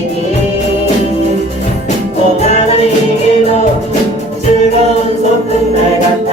나타나시니 하나님께도 즐거운 소풍 날 같아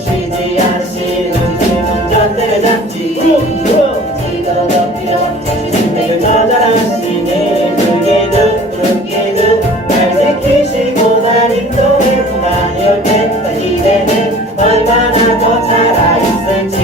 쉬지 않으시는 주님은 전대를 잡지 지도도 필요 없지 주님을 더 잘하시니 붉게도 날 지키시고 날 인도해 고난이 올 때까지 기대는 얼마나 더 살아있을지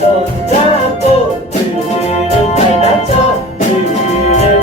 손잡고 들들은 발 맞춰 들들은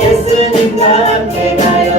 예수님과 함께 가요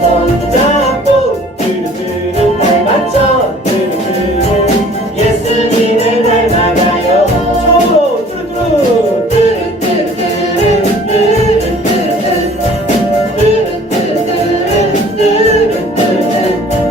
손잡고 들들은 발 맞춰 들들은 예수님을 닮아가요 서로 뚜루뚜루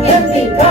캠핑카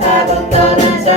타고 떠나자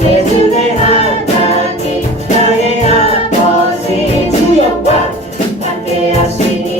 예수의 하나님 나의 아버지 주역과 함께 하시니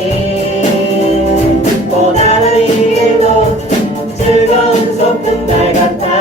온 하나님께도 즐거운 소풍 날 같아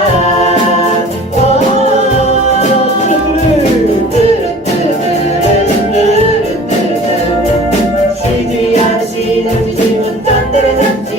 쉬지 않으시는 주님은 딴데를 잡지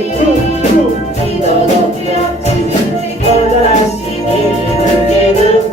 기도도 필요 없지 거절하시니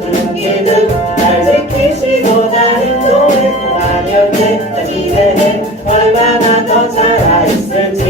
붉게도 날 지키시고 날 인도해 고난이 올 때까지 기대해 얼마나 더 살아있을지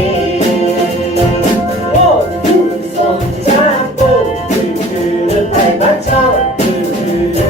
손잡고 들들은 발 맞춰 들들은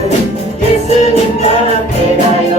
예수님과 함께 가요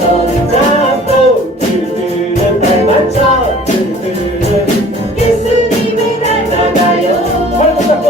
손잡고 들들은 발 맞춰 들들은 예수님을 닮아가요 발목 잡고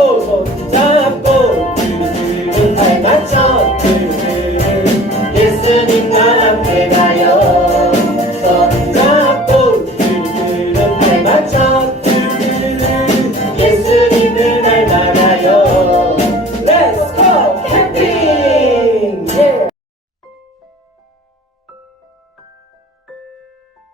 손잡고 들들은 발 맞춰 들들은 예수님과 함께 가요 손잡고 들들은 발 맞춰 들들은 예수님을 닮아가요 Let's go 캠핑! Yeah!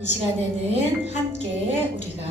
이 시간에는 함께 우리가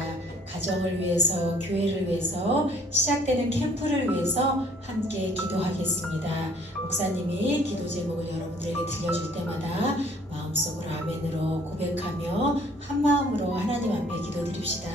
가정을 위해서, 교회를 위해서, 시작되는 캠프를 위해서 함께 기도하겠습니다. 목사님이 기도 제목을 여러분들에게 들려줄 때마다 마음속으로 아멘으로 고백하며 한 마음으로 하나님 앞에 기도드립시다.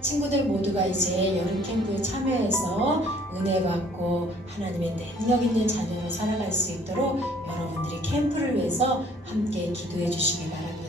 친구들 모두가 이제 여름 캠프에 참여해서 은혜 받고 하나님의 능력 있는 자녀로 살아갈 수 있도록 여러분들이 캠프를 위해서 함께 기도해 주시기 바랍니다.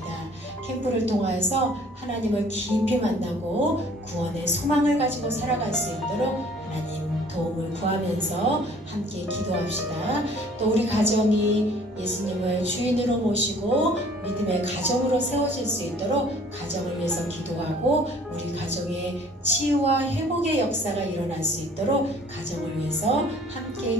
캠프를 통하여서 하나님을 깊이 만나고 구원의 소망을 가지고 살아갈 수 있도록 하나님 도움을 구하면서 함께 기도합시다. 또 우리 가정이 예수님을 주인으로 모시고 믿음의 가정으로 세워질 수 있도록 가정을 위해서 기도하고 우리 가정의 치유와 회복의 역사가 일어날 수 있도록 가정을 위해서 함께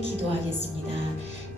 기도하겠습니다.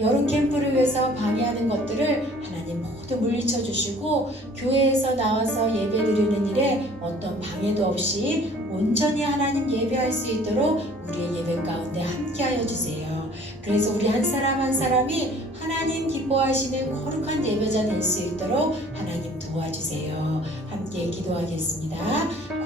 여름 캠프를 위해서 방해하는 것들을 하나님 모두 물리쳐 주시고 교회에서 나와서 예배 드리는 일에 어떤 방해도 없이 온전히 하나님 예배할 수 있도록 우리의 예배 가운데 함께하여 주세요. 그래서 우리 한 사람 한 사람이 하나님 기뻐하시는 거룩한 예배자 될 수 있도록 하나님 도와주세요. 함께 기도하겠습니다.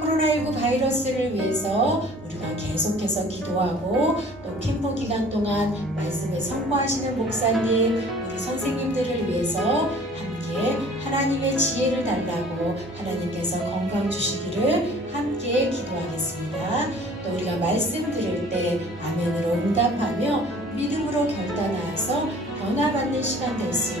코로나19 바이러스를 위해서 우리가 계속해서 기도하고 또 캠프 기간 동안 말씀에 선포하시는 목사님, 우리 선생님들을 위해서 함께 하나님의 지혜를 달라고 하나님께서 건강 주시기를 함께 기도하겠습니다. 또 우리가 말씀 들을 때 아멘으로 응답하며 믿음으로 결단하여서 변화받는 시간 될 수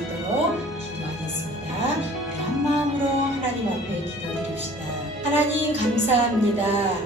있도록 기도하겠습니다. 우리 한 마음으로 하나님 앞에 기도드립시다. 하나님 감사합니다.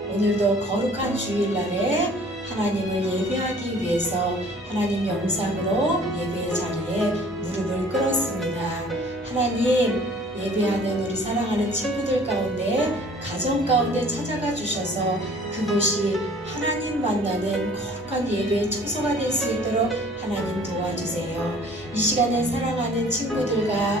오늘도 거룩한 주일날에 하나님을 예배하기 위해서 하나님 영상으로 예배의 자리에 무릎을 꿇었습니다. 하나님 예배하는 우리 사랑하는 친구들 가운데 가정 가운데 찾아가 주셔서 그곳이 하나님 만나는 거룩한 예배의 처소가 될 수 있도록 하나님 도와주세요. 이 시간에 사랑하는 친구들과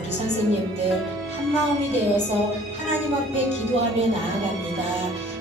우리 선생님들 한마음이 되어서 하나님 앞에 기도하며 나아갑니다.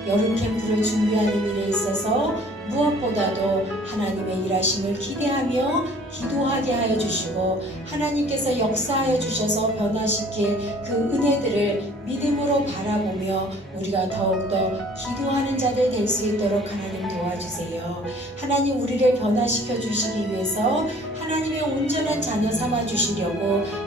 여름 캠프를 준비하는 일에 있어서 무엇보다도 하나님의 일하심을 기대하며 기도하게 하여 주시고 하나님께서 역사하여 주셔서 변화시킬 그 은혜들을 믿음으로 바라보며 우리가 더욱더 기도하는 자들 될 수 있도록 하나님 도와주세요. 하나님 우리를 변화시켜 주시기 위해서 하나님의 온전한 자녀 삼아 주시려고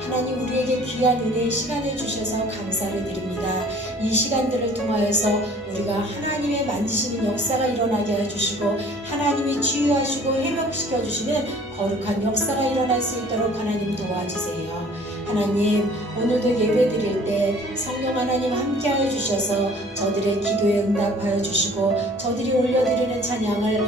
하나님 우리에게 귀한 은혜의 시간을 주셔서 감사를 드립니다. 이 시간들을 통하여서 우리가 하나님의 만지시는 역사가 일어나게 해주시고 하나님이 치유하시고 회복시켜 주시는 거룩한 역사가 일어날 수 있도록 하나님 도와주세요. 하나님 오늘도 예배 드릴 때 성령 하나님 함께하여 주셔서 저들의 기도에 응답하여 주시고 저들이 올려드리는 찬양을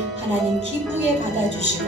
하나님 기쁘게 받아주시고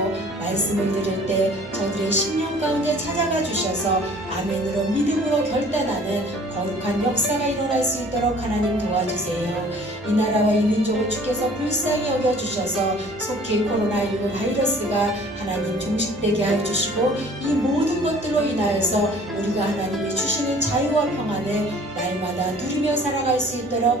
말씀을 들을 때 저들의 심령 가운데 찾아가 주셔서 아멘으로 믿음으로 결단하는 거룩한 역사가 일어날 수 있도록 하나님 도와주세요. 이 나라와 이 민족을 주께서 불쌍히 여겨주셔서 속히 코로나19 바이러스가 하나님 종식되게 하여 주시고 이 모든 것들로 인하여서 우리가 하나님이 주시는 자유와 평안을 날마다 누리며 살아갈 수 있도록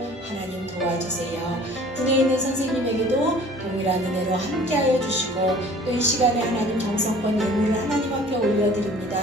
하나님 도와주세요. 군에 있는 선생님에게도 동일한 은혜로 함께하여 주시고 또 이 시간에 하나님 정성권 예물을 하나님 앞에 올려드립니다.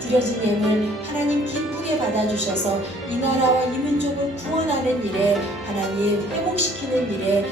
드려진 예물 하나님 기쁘게 받아주셔서 이 나라와 이 민족을 구원하는 일에 하나님 회복시키는 일에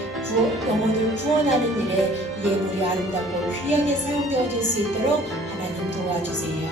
영혼을 구원하는 일에 예물이 아름답고 귀하게 사용되어질 수 있도록 하나님 도와주세요.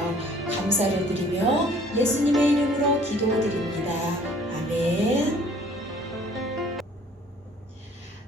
감사를 드리며 예수님의 이름으로 기도드립니다. 아멘.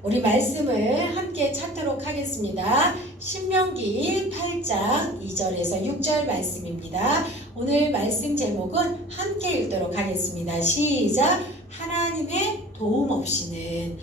우리 말씀을 함께 찾도록 하겠습니다. 신명기 8장 2절에서 6절 말씀입니다. 오늘 말씀 제목은 함께 읽도록 하겠습니다. 시작! 하나님의 도움 없이는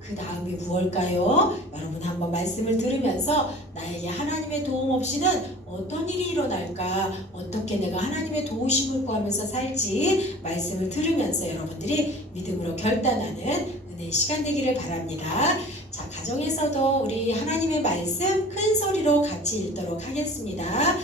그 다음이 무엇일까요? 여러분 한번 말씀을 들으면서 나에게 하나님의 도움 없이는 어떤 일이 일어날까? 어떻게 내가 하나님의 도우심을 구하면서 살지? 말씀을 들으면서 여러분들이 믿음으로 결단하는 은혜의 시간 되기를 바랍니다. 자, 가정에서도 우리 하나님의 말씀 큰 소리로 같이 읽도록 하겠습니다.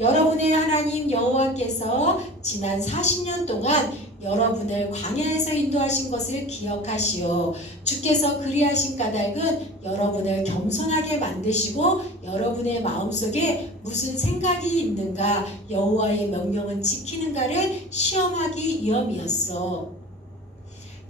여러분의 하나님 여호와께서 지난 40년 동안 여러분을 광야에서 인도하신 것을 기억하시오. 주께서 그리하신 까닭은 여러분을 겸손하게 만드시고 여러분의 마음속에 무슨 생각이 있는가, 여호와의 명령은 지키는가를 시험하기 위함이었어.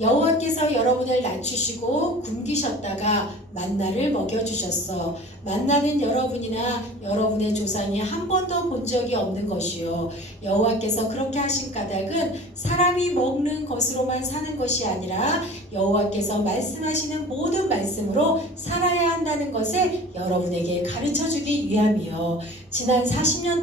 여호와께서 여러분을 낮추시고 굶기셨다가 만나를 먹여주셨어. 만나는 여러분이나 여러분의 조상이 한 번도 본 적이 없는 것이요. 여호와께서 그렇게 하신 까닭은 사람이 먹는 것으로만 사는 것이 아니라 여호와께서 말씀하시는 모든 말씀으로 살아야 한다는 것을 여러분에게 가르쳐주기 위함이요. 지난 40년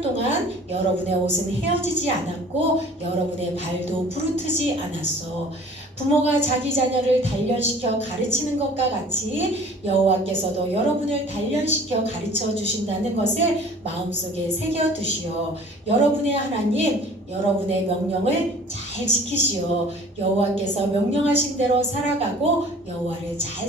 동안 여러분의 옷은 헤어지지 않았고 여러분의 발도 부르트지 않았어. 부모가 자기 자녀를 단련시켜 가르치는 것과 같이 여호와께서도 여러분을 단련시켜 가르쳐 주신다는 것을 마음속에 새겨두시오. 여러분의 하나님, 여러분의 명령을 잘 지키시오. 여호와께서 명령하신 대로 살아가고 여호와를 잘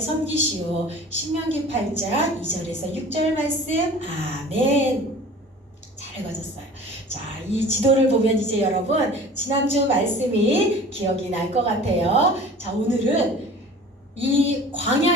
섬기시오. 신명기 8장 2절에서 6절 말씀. 아멘. 잘 읽어졌어요. 자, 이 지도를 보면 이제 여러분 지난주 말씀이 기억이 날 것 같아요. 자, 오늘은 이 광야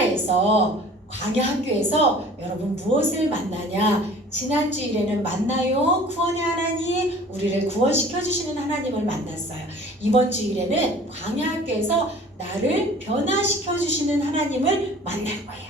학교에서 여러분 무엇을 만나냐? 지난 주일에는 만나요 구원의 하나님, 우리를 구원시켜 주시는 하나님을 만났어요. 이번 주일에는 광야 학교에서 나를 변화시켜 주시는 하나님을 만날 거예요.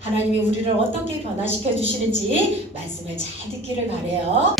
하나님이 우리를 어떻게 변화시켜 주시는지 말씀을 잘 듣기를 바라요.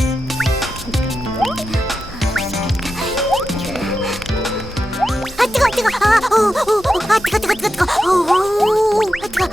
뜨거.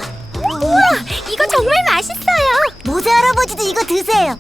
우와, 이거 정말 맛있어요. 모세 할아버지도 이거 드세요.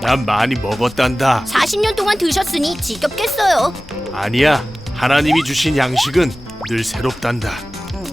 난 많이 먹었단다. 40년 동안 드셨으니 지겹겠어요. 아니야, 하나님이 주신 양식은 늘 새롭단다.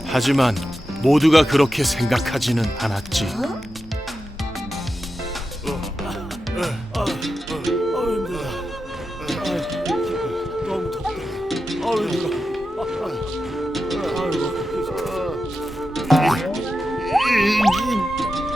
하지만 모두가 그렇게 생각하지는 않았지.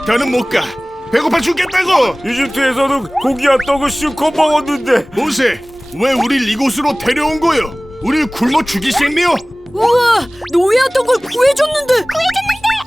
더는 못 가. 배고파 죽겠다고. 이집트에서는 고기와 떡을 싣고 먹었는데. 모세, 왜 우릴 이곳으로 데려온 거요? 우릴 굶어 죽이겠네요. 우와, 노예였던 걸 구해줬는데.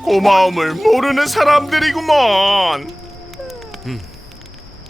고마움을 모르는 사람들이구먼.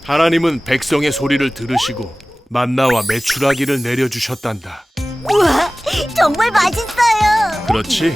하나님은 백성의 소리를 들으시고 만나와 메추라기를 내려주셨단다. 우와, 정말 맛있어요. 그렇지?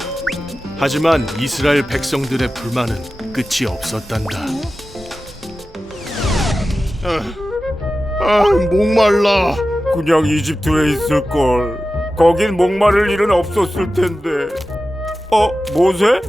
하지만 이스라엘 백성들의 불만은 끝이 없었단다. 목말라. 그냥 이집트에 있을 걸. 거긴 목마를 일은 없었을 텐데. 모세?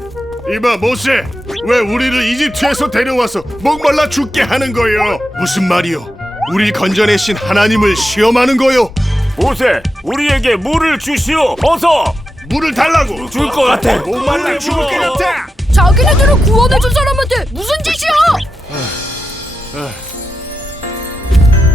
이봐 모세, 왜 우리를 이집트에서 데려와서 목말라 죽게 하는 거요? 무슨 말이요? 우리 건져내신 하나님을 시험하는 거요? 모세, 우리에게 물을 주시오. 어서. 물을 달라고. 줄 것 같아. 목말라 죽을 것 같아. 자기네들을 구원해준 사람한테 무슨 짓이야?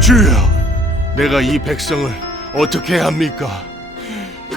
주여, 내가 이 백성을 어떻게 해야 합니까?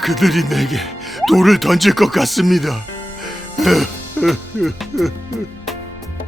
그들이 내게 돌을 던질 것 같습니다.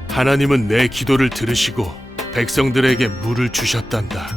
하나님은 내 기도를 들으시고 백성들에게 물을 주셨단다.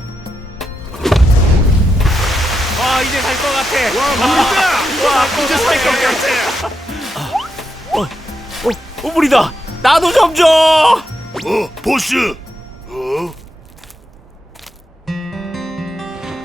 이제 살 것 같아. 물이다. 이제 살 것 같아. 물이다. 나도 좀 줘. 보스.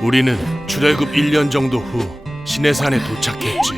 우리는 출애굽 1년 정도 후 시내산에 도착했지.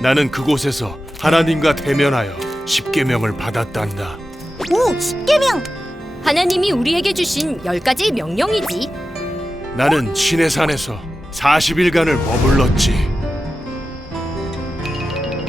나는 그곳에서 하나님과 대면하여 십계명을 받았단다. 오, 십계명. 하나님이 우리에게 주신 10가지 명령이지. 나는 시내산에서 40일간을 머물렀지.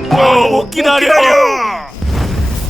못 기다려.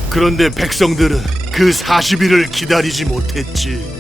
그런데 백성들은 그 40일을 기다리지 못했지.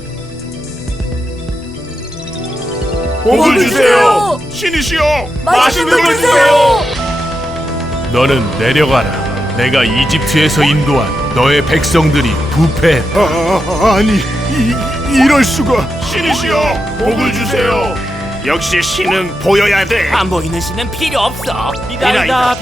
복을 주세요. 신이시여, 맛있는 걸 주세요. 너는 내려가라. 내가 이집트에서 인도한 너의 백성들이 부패했다. 아니, 이럴 수가. 신이시여, 복을 주세요. 역시 신은 보여야 돼. 안 보이는 신은 필요 없어. 비나이다.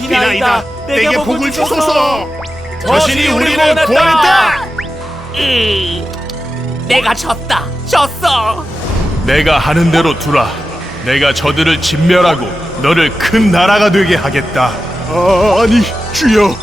내게 복을 주소서. 저 신이 우리를 구원했다. 내가 졌어. 내가 하는 대로 두라. 내가 저들을 진멸하고 너를 큰 나라가 되게 하겠다. 아니, 주여,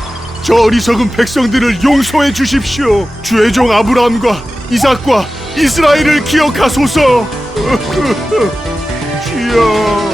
저 어리석은 백성들을 용서해 주십시오. 주의 종 아브라함과 이삭과 이스라엘을 기억하소서. 주여.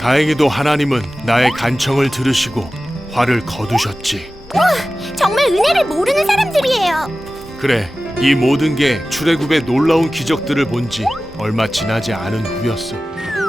다행히도 하나님은 나의 간청을 들으시고 화를 거두셨지. 정말 은혜를 모르는 사람들이에요. 그래, 이 모든 게 출애굽의 놀라운 기적들을 본 지 얼마 지나지 않은 후였어.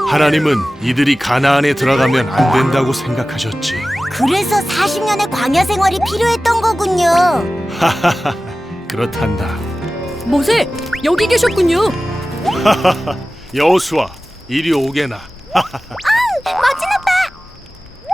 하나님은 이들이 가나안에 들어가면 안 된다고 생각하셨지. 그래서 40년의 광야 생활이 필요했던 거군요. 그렇단다. 모세, 여기 계셨군요. 여호수아, 이리 오게나. 멋진 오빠.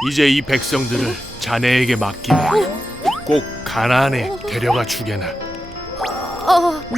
이제 이 백성들을 자네에게 맡기면 꼭 가나안에 데려가 주게나.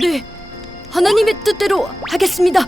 네. 하나님의 뜻대로 하겠습니다.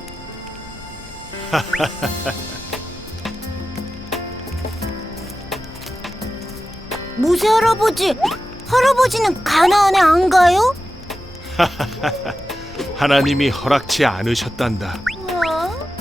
모세 할아버지는 가나안에 안 가요? 하나님이 허락치 않으셨단다.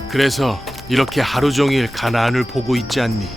그래서 이렇게 하루 종일 가나안을 보고 있지 않니?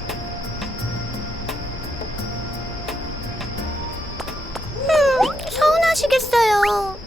서운하시겠어요.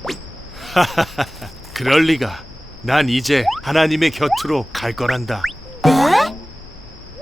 그럴 리가. 난 이제 하나님의 곁으로 갈 거란다. 네?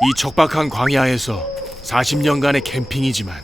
이 척박한 광야에서 40년간의 캠핑이지만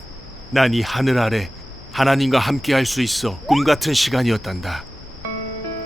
난 이 하늘 아래 하나님과 함께 할 수 있어 꿈같은 시간이었단다.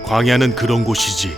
광야는 그런 곳이지.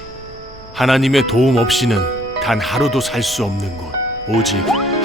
하나님의 도움 없이는 단 하루도 살 수 없는 곳. 오직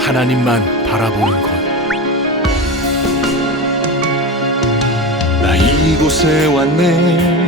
하나님만 바라보는 곳. 나 이곳에 왔네.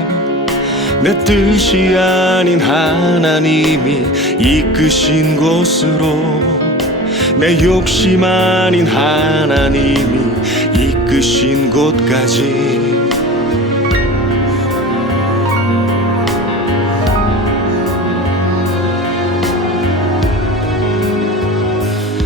내 뜻이 아닌 하나님이 이끄신 곳으로, 내 욕심 아닌 하나님이 이끄신 곳까지.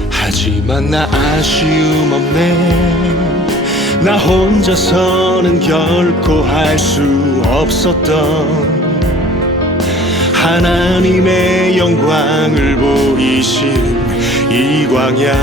하지만 나 아쉬움 없네. 나 혼자서는 결코 할 수 없었던 하나님의 영광을 보이신 이 광야,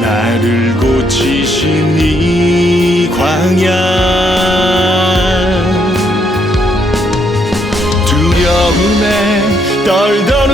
나를 고치신 이 광야, 두려움에 떨던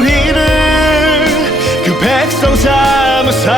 우리를 그 백성 삼으사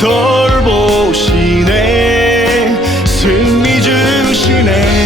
돌보시네. 승리 주시네.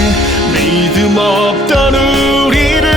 믿음 없던 우리를,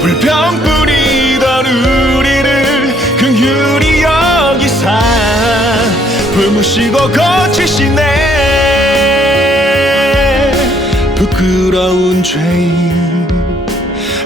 불평 뿌리던 우리를 긍휼히 여기사 품으시고 고치시네. 부끄러운 죄인,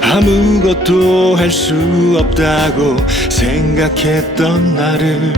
아무것도 할 수 없다고 생각했던 나를,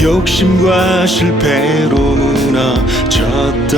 욕심과 실패로 무너졌던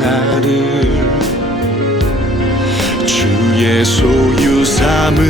나를 주의 소유 삼으셨네.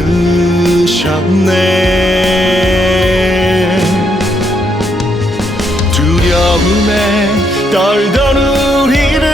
두려움에 떨던 우리를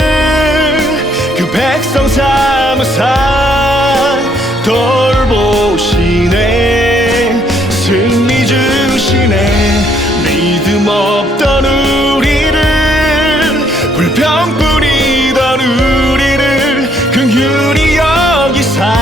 그 백성 삼으사 돌보시네. 승리 주시네. 믿음 없던 우리를, 불평 뿌리던 우리를 긍휼히 여기사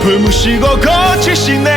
품으시고 고치시네.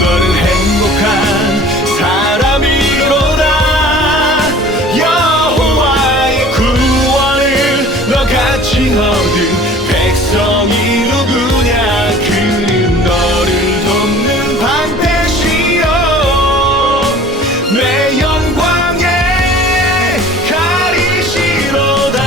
너는 행복한 사람이로다. 여호와의 구원을 너같이 얻은 백성이 누구냐. 그는 너를 돕는 방패시여 내 영광에 가리시로다.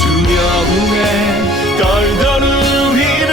두려움에 떨던 우리를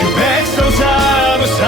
그 백성 삼으사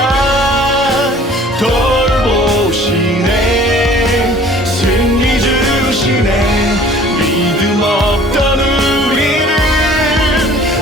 돌보시네. 승리 주시네. 믿음 없던 우리를,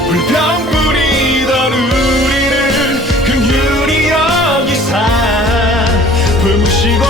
불평 뿌리던 우리를 긍휼히 여기사 품으시고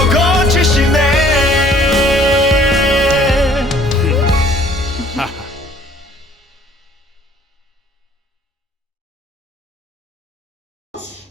고치시네.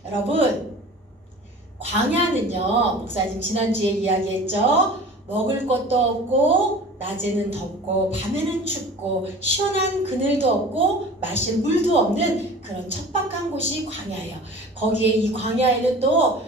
여러분, 광야는요, 목사님 지난주에 이야기했죠. 먹을 것도 없고, 낮에는 덥고, 밤에는 춥고, 시원한 그늘도 없고, 마실 물도 없는 그런 척박한 곳이 광야예요. 거기에 이 광야에는 또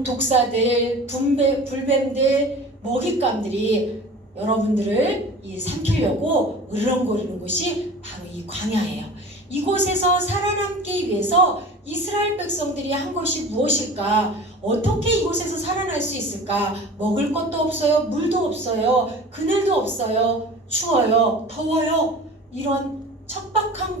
독사들, 불뱀들, 먹잇감들이 여러분들을 삼키려고 으르렁거리는 곳이 바로 이 광야예요. 이곳에서 살아남기 위해서 이스라엘 백성들이 한 것이 무엇일까? 어떻게 이곳에서 살아날 수 있을까? 먹을 것도 없어요. 물도 없어요. 그늘도 없어요. 추워요. 더워요. 이런 척박한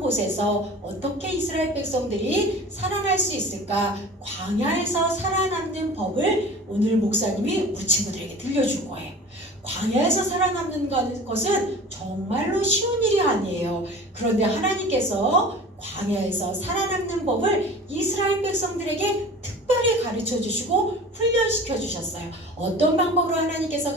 곳에서 어떻게 이스라엘 백성들이 살아날 수 있을까? 광야에서 살아남는 법을 오늘 목사님이 우리 친구들에게 들려줄 거예요. 광야에서 살아남는 것은 정말로 쉬운 일이 아니에요. 그런데 하나님께서 광야에서 살아남는 법을 이스라엘 백성들에게 특별히 가르쳐 주시고 훈련시켜 주셨어요. 어떤 방법으로 하나님께서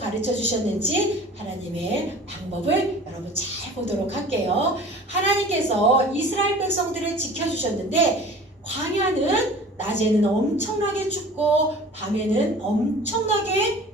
가르쳐 주셨는지 하나님의 방법을 여러분 잘 보도록 할게요. 하나님께서 이스라엘 백성들을 지켜주셨는데, 광야는 낮에는 엄청나게 춥고 밤에는 엄청나게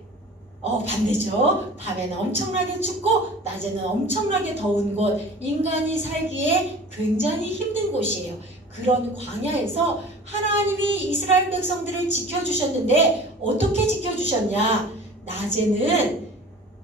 반대죠. 밤에는 엄청나게 춥고 낮에는 엄청나게 더운 곳, 인간이 살기에 굉장히 힘든 곳이에요. 그런 광야에서 하나님이 이스라엘 백성들을 지켜주셨는데 어떻게 지켜주셨냐? 낮에는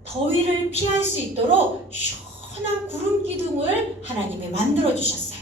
더위를 피할 수 있도록 시원한 구름 기둥을 하나님이 만들어 주셨어요.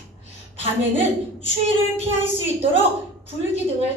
밤에는 추위를 피할 수 있도록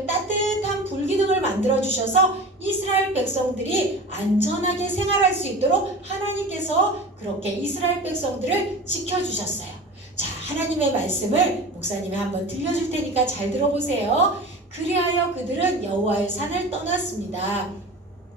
따뜻한 불기둥을 만들어 주셔서 이스라엘 백성들이 안전하게 생활할 수 있도록 하나님께서 그렇게 이스라엘 백성들을 지켜주셨어요. 자, 하나님의 말씀을 목사님이 한번 들려줄 테니까 잘 들어보세요. 그리하여 그들은 여호와의 산을 떠났습니다.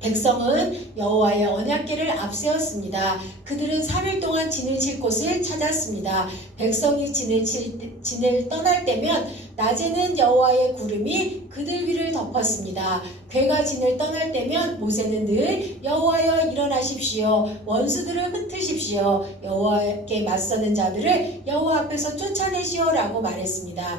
백성은 여호와의 언약궤를 앞세웠습니다. 그들은 3일 동안 진을 칠 곳을 찾았습니다. 백성이 진을 떠날 때면 낮에는 여호와의 구름이 그들 위를 덮었습니다. 궤가 진을 떠날 때면 모세는 늘 여호와여 일어나십시오. 원수들을 흩으십시오. 여호와께 맞서는 자들을 여호와 앞에서 쫓아내시오라고 말했습니다.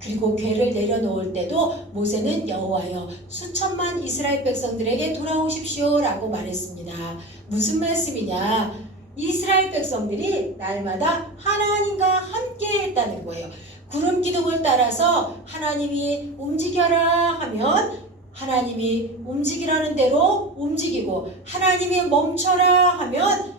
그리고 궤를 내려놓을 때도 모세는 여호와여 수천만 이스라엘 백성들에게 돌아오십시오라고 말했습니다. 무슨 말씀이냐? 이스라엘 백성들이 날마다 하나님과 함께 했다는 거예요. 구름 기둥을 따라서 하나님이 움직여라 하면 하나님이 움직이라는 대로 움직이고, 하나님이 멈춰라 하면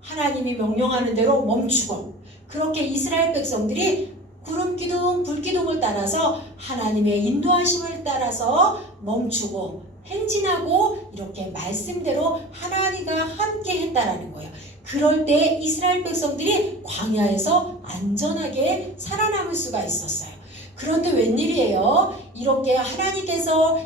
하나님이 명령하는 대로 멈추고, 그렇게 이스라엘 백성들이 구름 기둥, 불 기둥을 따라서 하나님의 인도하심을 따라서 멈추고 행진하고 이렇게 말씀대로 하나님과 함께 했다라는 거예요. 그럴 때 이스라엘 백성들이 광야에서 안전하게 살아남을 수가 있었어요. 그런데 웬일이에요? 이렇게 하나님께서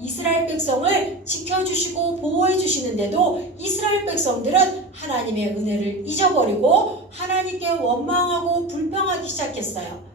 이스라엘 백성을 지켜주시고 보호해 주시는데도 이스라엘 백성들은 하나님의 은혜를 잊어버리고 하나님께 원망하고 불평하기 시작했어요.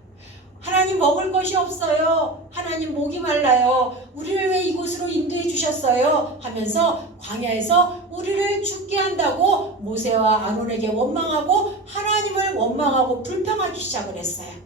하나님 먹을 것이 없어요. 하나님 목이 말라요. 우리를 왜 이곳으로 인도해 주셨어요? 하면서 광야에서 우리를 죽게 한다고 모세와 아론에게 원망하고 하나님을 원망하고 불평하기 시작을 했어요.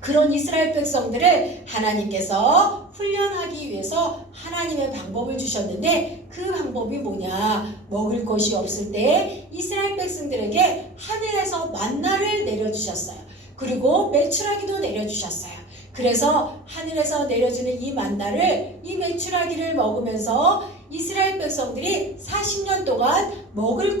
그런 이스라엘 백성들을 하나님께서 훈련하기 위해서 하나님의 방법을 주셨는데, 그 방법이 뭐냐? 먹을 것이 없을 때 이스라엘 백성들에게 하늘에서 만나를 내려주셨어요. 그리고 메추라기도 내려주셨어요. 그래서 하늘에서 내려주는 이 만나를, 이 메추라기를 먹으면서 이스라엘 백성들이 40년 동안 먹을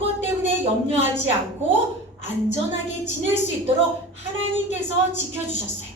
것 때문에 염려하지 않고 안전하게 지낼 수 있도록 하나님께서 지켜주셨어요.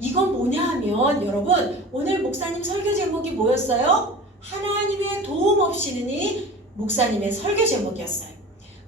이건 뭐냐 하면, 여러분, 오늘 목사님 설교 제목이 뭐였어요? 하나님의 도움 없이는 이 목사님의 설교 제목이었어요.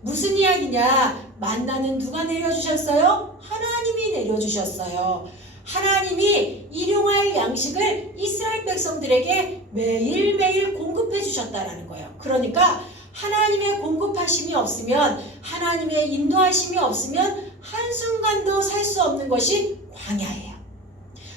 무슨 이야기냐? 만나는 누가 내려주셨어요? 하나님이 내려주셨어요. 하나님이 일용할 양식을 이스라엘 백성들에게 매일매일 공급해 주셨다라는 거예요. 그러니까 하나님의 공급하심이 없으면, 하나님의 인도하심이 없으면 한순간도 살 수 없는 것이 광야예요.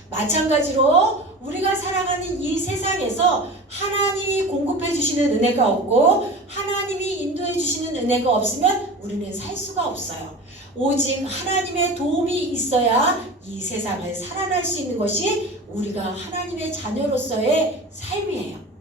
마찬가지로 우리가 살아가는 이 세상에서 하나님이 공급해 주시는 은혜가 없고 하나님이 인도해 주시는 은혜가 없으면 우리는 살 수가 없어요. 오직 하나님의 도움이 있어야 이 세상을 살아날 수 있는 것이 우리가 하나님의 자녀로서의 삶이에요.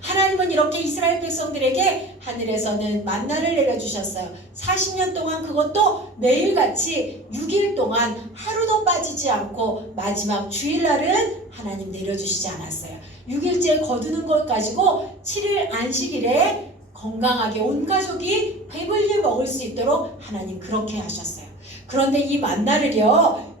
하나님은 이렇게 이스라엘 백성들에게 하늘에서는 만나를 내려주셨어요. 40년 동안, 그것도 매일같이 6일 동안 하루도 빠지지 않고 마지막 주일날은 하나님 내려주시지 않았어요. 6일째 거두는 걸 가지고 7일 안식일에 건강하게 온 가족이 배불리 먹을 수 있도록 하나님 그렇게 하셨어요. 그런데 이 만나를요,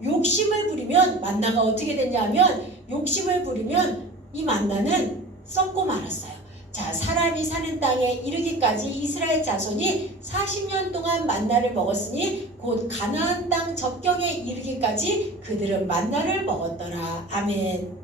욕심을 부리면 만나가 어떻게 됐냐면, 욕심을 부리면 이 만나는 썩고 말았어요. 자, 사람이 사는 땅에 이르기까지 이스라엘 자손이 40년 동안 만나를 먹었으니 곧 가나안 땅 접경에 이르기까지 그들은 만나를 먹었더라. 아멘.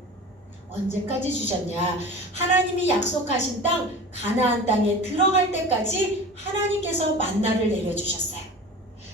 언제까지 주셨냐? 하나님이 약속하신 땅 가나안 땅에 들어갈 때까지 하나님께서 만나를 내려주셨어요.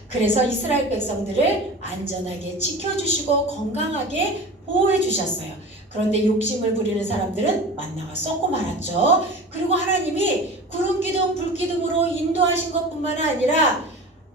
그래서 이스라엘 백성들을 안전하게 지켜주시고 건강하게 보호해 주셨어요. 그런데 욕심을 부리는 사람들은 만나가 썩고 말았죠. 그리고 하나님이 구름기둥 불기둥으로 인도하신 것뿐만 아니라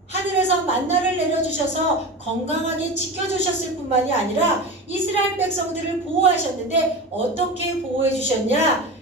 하늘에서 만나를 내려주셔서 건강하게 지켜주셨을 뿐만이 아니라 이스라엘 백성들을 보호하셨는데, 어떻게 보호해 주셨냐?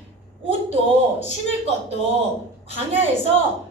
옷도, 신을 것도 광야에서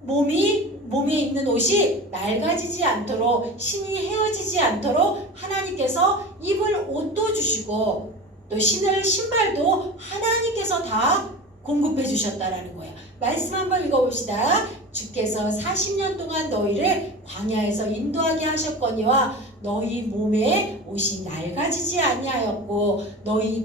몸에 입는 옷이 낡아지지 않도록, 신이 헤어지지 않도록 하나님께서 입을 옷도 주시고, 또 신을 신발도 하나님께서 다 공급해 주셨다라는 거예요. 말씀 한번 읽어봅시다. 주께서 40년 동안 너희를 광야에서 인도하게 하셨거니와 너희 몸에 옷이 낡아지지 아니하였고 너희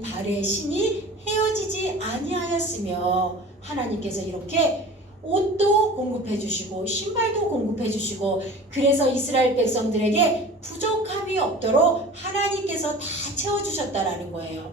발에 신이 헤어지지 아니하였으며, 하나님께서 이렇게 옷도 공급해 주시고 신발도 공급해 주시고, 그래서 이스라엘 백성들에게 부족함이 없도록 하나님께서 다 채워주셨다라는 거예요.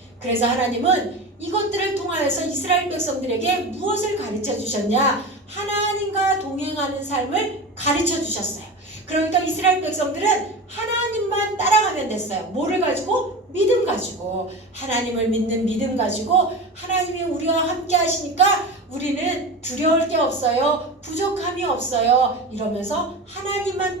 그래서 하나님은 이것들을 통하여서 이스라엘 백성들에게 무엇을 가르쳐 주셨냐? 하나님과 동행하는 삶을 가르쳐 주셨어요. 그러니까 이스라엘 백성들은 하나님만 따라가면 됐어요. 뭐를 가지고? 믿음 가지고. 하나님을 믿는 믿음 가지고 하나님이 우리와 함께 하시니까 우리는 두려울 게 없어요. 부족함이 없어요. 이러면서 하나님만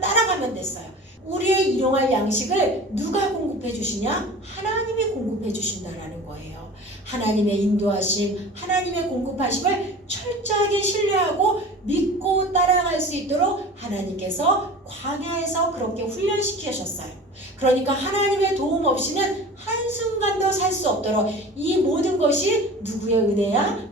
따라가면 됐어요. 우리의 일용할 양식을 누가 공급해 주시냐? 하나님이 공급해 주신다라는 거예요. 하나님의 인도하심, 하나님의 공급하심을 철저하게 신뢰하고 믿고 따라갈 수 있도록 하나님께서 광야에서 그렇게 훈련시키셨어요. 그러니까 하나님의 도움 없이는 한순간도 살 수 없도록 이 모든 것이 누구의 은혜야?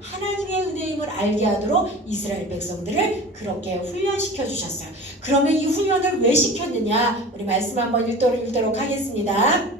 하나님의 은혜임을 알게 하도록 이스라엘 백성들을 그렇게 훈련시켜 주셨어요. 그러면 이 훈련을 왜 시켰느냐? 우리 말씀 한번 읽도록 하겠습니다.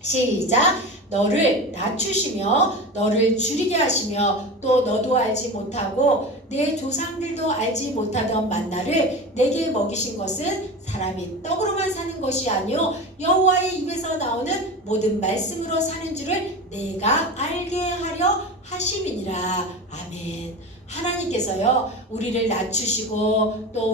시작! 너를 낮추시며 너를 줄이게 하시며 또 너도 알지 못하고 내 조상들도 알지 못하던 만나를 내게 먹이신 것은 사람이 떡으로만 사는 것이 아니요 여호와의 입에서 나오는 모든 말씀으로 사는 줄을 내가 알게 하려 하심이니라. 아멘. 하나님께서요 우리를 낮추시고 또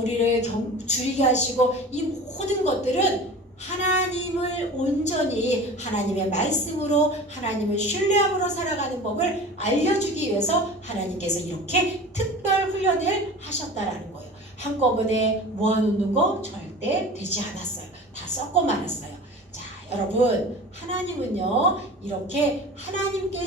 우리를 줄이게 하시고 이 모든 것들은 하나님을 온전히 하나님의 말씀으로 하나님을 신뢰함으로 살아가는 법을 알려주기 위해서 하나님께서 이렇게 특별 훈련을 하셨다라는 거예요. 한꺼번에 모아놓는 거 절대 되지 않았어요. 다 섞어 말았어요. 자, 여러분 하나님은요 이렇게 하나님께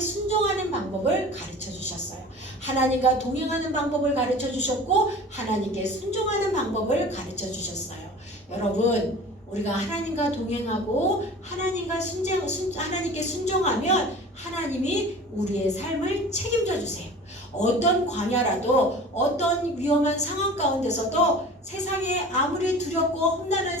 순종하는 방법을 가르쳐 주셨어요. 하나님과 동행하는 방법을 가르쳐 주셨고 하나님께 순종하는 방법을 가르쳐 주셨어요. 여러분 우리가 하나님과 동행하고 하나님께 순종하면 하나님이 우리의 삶을 책임져 주세요. 어떤 광야라도 어떤 위험한 상황 가운데서도 세상에 아무리 두렵고 험난한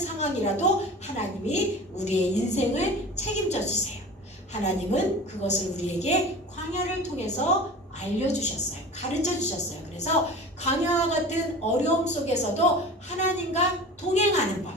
상황이라도 하나님이 우리의 인생을 책임져 주세요. 하나님은 그것을 우리에게 광야를 통해서 알려주셨어요. 가르쳐 주셨어요. 그래서 광야와 같은 어려움 속에서도 하나님과 동행하는 법,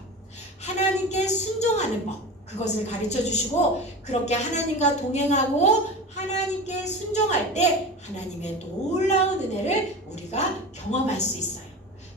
하나님께 순종하는 법, 그것을 가르쳐 주시고 그렇게 하나님과 동행하고 하나님께 순종할 때 하나님의 놀라운 은혜를 우리가 경험할 수 있어요.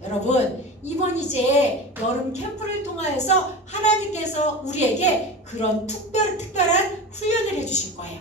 여러분 이번 이제 여름 캠프를 통하여서 하나님께서 우리에게 그런 특별한 훈련을 해주실 거예요.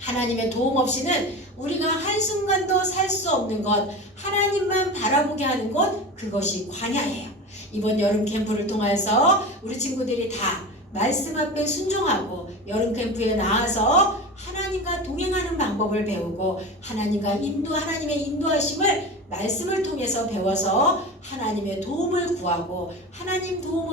하나님의 도움 없이는 우리가 한순간도 살 수 없는 것, 하나님만 바라보게 하는 것, 그것이 광야예요. 이번 여름 캠프를 통해서 우리 친구들이 다 말씀 앞에 순종하고 여름 캠프에 나와서 하나님과 동행하는 방법을 배우고 하나님의 인도하심을 말씀을 통해서 배워서 하나님의 도움을 구하고 하나님 도움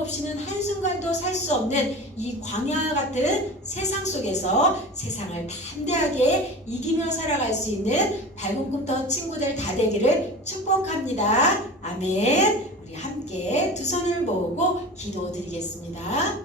없이는 한순간도 살 수 없는 이 광야 같은 세상 속에서 세상을 담대하게 이기며 살아갈 수 있는 밝은 꿈터 친구들 다 되기를 축복합니다. 아멘. 우리 함께 두 손을 모으고 기도드리겠습니다.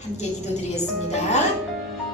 함께 기도드리겠습니다.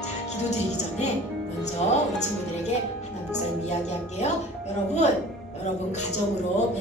자, 기도드리기 전에 먼저 우리 친구들에게 하나 목사님 이야기할게요. 여러분 가정으로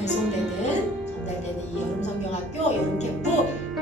배송되는 전달되는 이 여름성경학교 여름캠프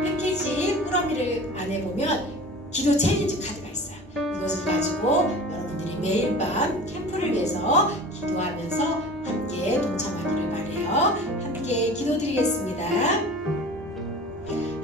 패키지 꾸러미를 안에 보면 기도 챌린지 카드가 있어요. 이것을 가지고 여러분들이 매일 밤 캠프를 위해서 기도하면서 함께 동참하기를 바라요. 함께 기도드리겠습니다.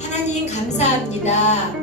하나님 감사합니다.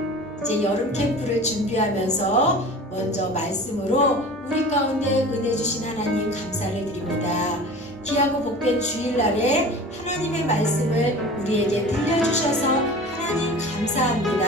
이제 여름 캠프를 준비하면서 먼저 말씀으로 우리 가운데 은혜 주신 하나님 감사를 드립니다. 귀하고 복된 주일날에 하나님의 말씀을 우리에게 들려주셔서 하나님 감사합니다.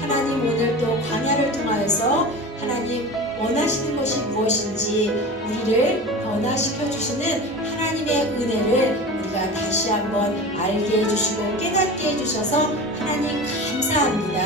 하나님 오늘도 광야를 통하여서 하나님 원하시는 것이 무엇인지 우리를 변화시켜 주시는 하나님의 은혜를 우리가 다시 한번 알게 해주시고 깨닫게 해주셔서 하나님 감사합니다.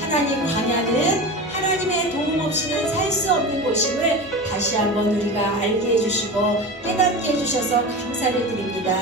하나님 광야는 하나님의 도움 없이는 살 수 없는 곳임을 다시 한번 우리가 알게 해주시고 깨닫게 해주셔서 감사를 드립니다.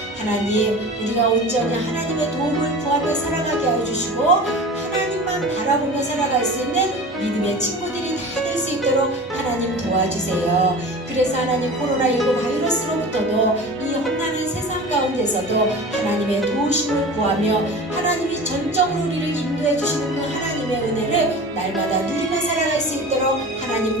하나님 우리가 온전히 하나님의 도움을 구하며 살아가게 해주시고 하나님만 바라보며 살아갈 수 있는 믿음의 친구들이 다 될 수 있도록 하나님 도와주세요. 그래서 하나님 코로나19 바이러스로부터도 이 험난한 세상 가운데 가운데서도 하나님의 도우심을 구하며 하나님이 전적으로 우리를 인도해 주시는 그 하나님의 은혜를 날마다 누리며 살아갈 수 있도록 하나님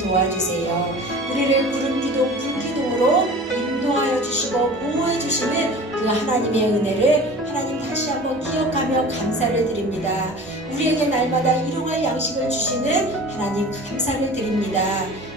도와주세요. 우리를 구름 기둥, 불 기둥으로 인도하여 주시고 보호해 주시는 그 하나님의 은혜를 하나님 다시 한번 기억하며 감사를 드립니다. 우리에게 날마다 일용할 양식을 주시는 하나님 감사를 드립니다.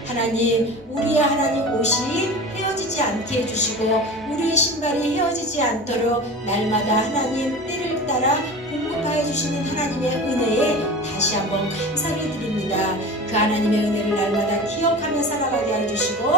하나님, 우리의 하나님 옷이 헤어지지 않게 해주시고 우리의 신발이 헤어지지 않도록 날마다 하나님 때를 따라 공급하여 주시는 하나님의 은혜에 다시 한번 감사를 드립니다. 그 하나님의 은혜를 날마다 기억하며 살아가게 해주시고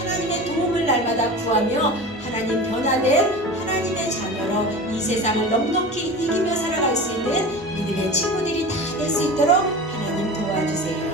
하나님의 도움을 날마다 구하며 하나님 변화된 하나님의 자녀로 이 세상을 넉넉히 이기며 살아갈 수 있는 믿음의 친구들이 다 될 수 있도록 하나님 도와주세요.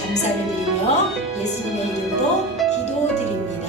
감사를 드리며 예수님의 이름으로 기도드립니다.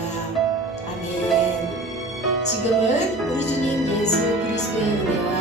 아멘. 지금은 우리 주님 예수 그리스도의 은혜와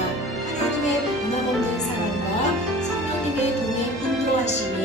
하나님의 변함없는 사랑과 성령님의 동행 인도하심이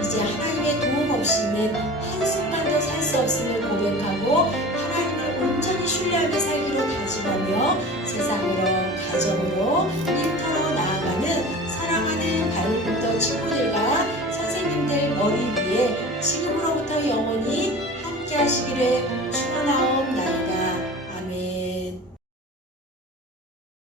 이제 하나님의 도움 없이는 한순간도 살 수 없음을 고백하고 하나님을 온전히 신뢰하고